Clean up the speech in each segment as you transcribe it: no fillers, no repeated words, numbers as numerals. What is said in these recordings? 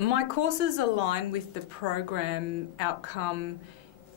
My courses align with the program outcome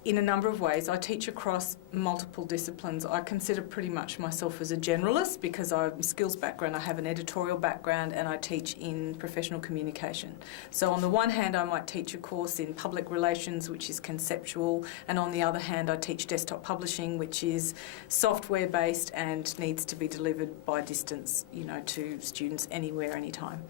in a number of ways. I teach across multiple disciplines. I consider pretty much myself as a generalist because I'm a skills background, I have an editorial background, and I teach in professional communication. So on the one hand, I might teach a course in public relations, which is conceptual, and on the other hand, I teach desktop publishing, which is software-based and needs to be delivered by distance, to students anywhere, anytime.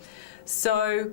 So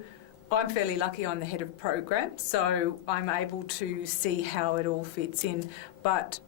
I'm fairly lucky, I'm the head of program, so I'm able to see how it all fits in. But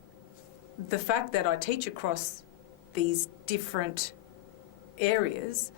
the fact that I teach across these different areas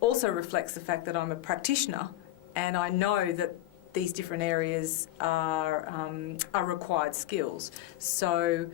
also reflects the fact that I'm a practitioner, and I know that these different areas are required skills. So,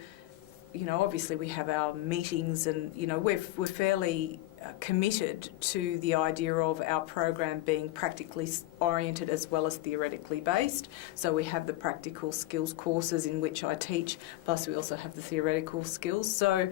obviously we have our meetings, and we're fairly committed to the idea of our program being practically oriented as well as theoretically based. So we have the practical skills courses in which I teach, plus we also have the theoretical skills. So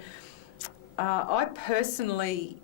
I personally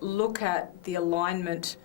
look at the alignment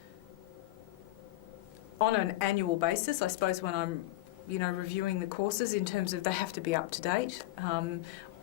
on an annual basis, I suppose, when I'm reviewing the courses in terms of they have to be up to date.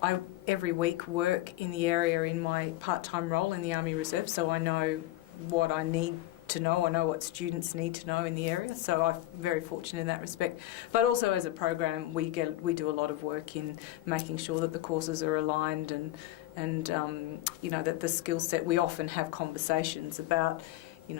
I every week work in the area in my part-time role in the Army Reserve, so I know what I need to know. I know what students need to know in the area, so I'm very fortunate in that respect. But also as a program, we do a lot of work in making sure that the courses are aligned and that the skill set. We often have conversations about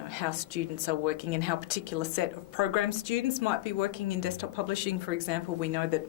how students are working and how a particular set of program students might be working in desktop publishing. For example, we know that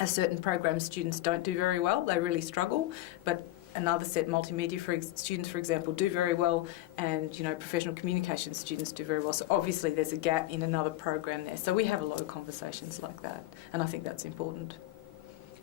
a certain program students don't do very well, they really struggle, but another set, multimedia students, for example, do very well, and professional communication students do very well. So obviously there's a gap in another program there. So we have a lot of conversations like that, and I think that's important.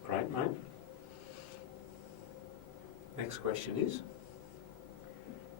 Great, mate. Next question is,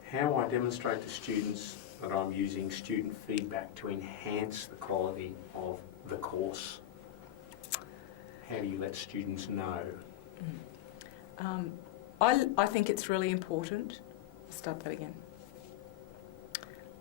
how I demonstrate to students that I'm using student feedback to enhance the quality of the course. How do you let students know? I think it's really important. I'll start that again.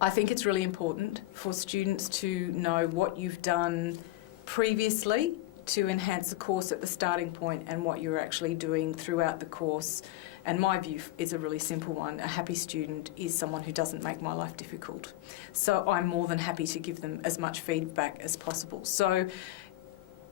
I think it's really important for students to know what you've done previously to enhance the course at the starting point and what you're actually doing throughout the course. And my view is a really simple one. A happy student is someone who doesn't make my life difficult. So I'm more than happy to give them as much feedback as possible. So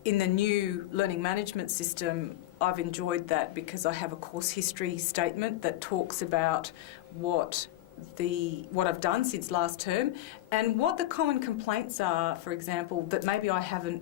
in the new learning management system, I've enjoyed that because I have a course history statement that talks about what I've done since last term and what the common complaints are, for example, that maybe I haven't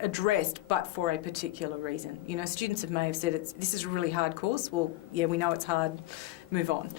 addressed but for a particular reason. Students may have said this is a really hard course. Well, yeah, we know it's hard, move on.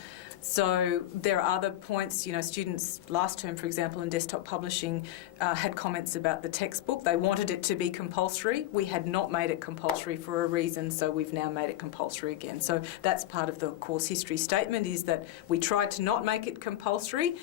So there are other points, students last term, for example, in desktop publishing had comments about the textbook. They wanted it to be compulsory. We had not made it compulsory for a reason, so we've now made it compulsory again. So that's part of the course history statement, is that we tried to not make it compulsory.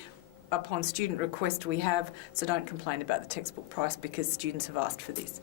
Upon student request we have, so don't complain about the textbook price because students have asked for this.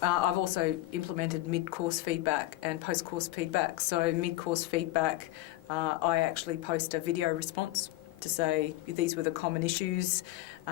I've also implemented mid-course feedback and post-course feedback. So mid-course feedback, I actually post a video response to say these were the common issues,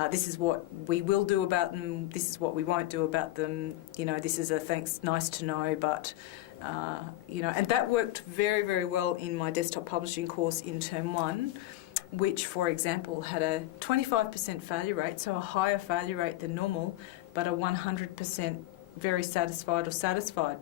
this is what we will do about them, this is what we won't do about them, this is a thanks, nice to know, but and that worked very, very well in my desktop publishing course in term 1, which, for example, had a 25% failure rate, so a higher failure rate than normal, but a 100% very satisfied or satisfied,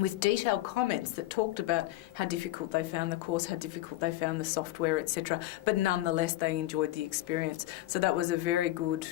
with detailed comments that talked about how difficult they found the course, how difficult they found the software, etc. But nonetheless, they enjoyed the experience. So that was a very good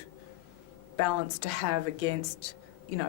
balance to have against,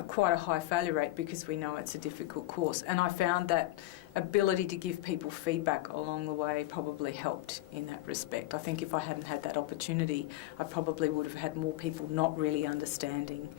quite a high failure rate because we know it's a difficult course. And I found that ability to give people feedback along the way probably helped in that respect. I think if I hadn't had that opportunity, I probably would have had more people not really understanding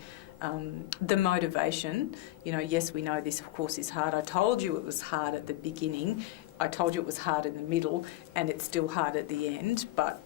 the motivation. Yes, we know this, of course, is hard. I told you it was hard at the beginning. I told you it was hard in the middle, and it's still hard at the end, but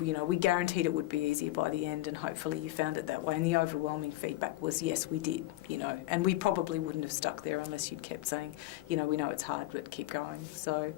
we guaranteed it would be easier by the end, and hopefully you found it that way. And the overwhelming feedback was, yes, we did, and we probably wouldn't have stuck there unless you'd kept saying, we know it's hard, but keep going. So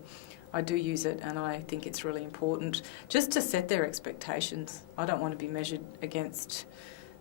I do use it, and I think it's really important just to set their expectations. I don't want to be measured against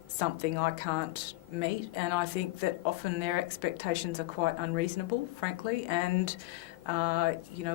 something I can't meet, and I think that often their expectations are quite unreasonable, frankly, and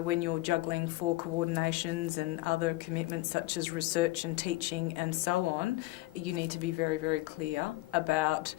when you're juggling 4 coordinations and other commitments such as research and teaching and so on, you need to be very, very clear about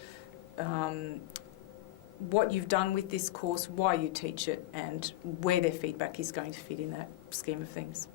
what you've done with this course, why you teach it, and where their feedback is going to fit in that scheme of things.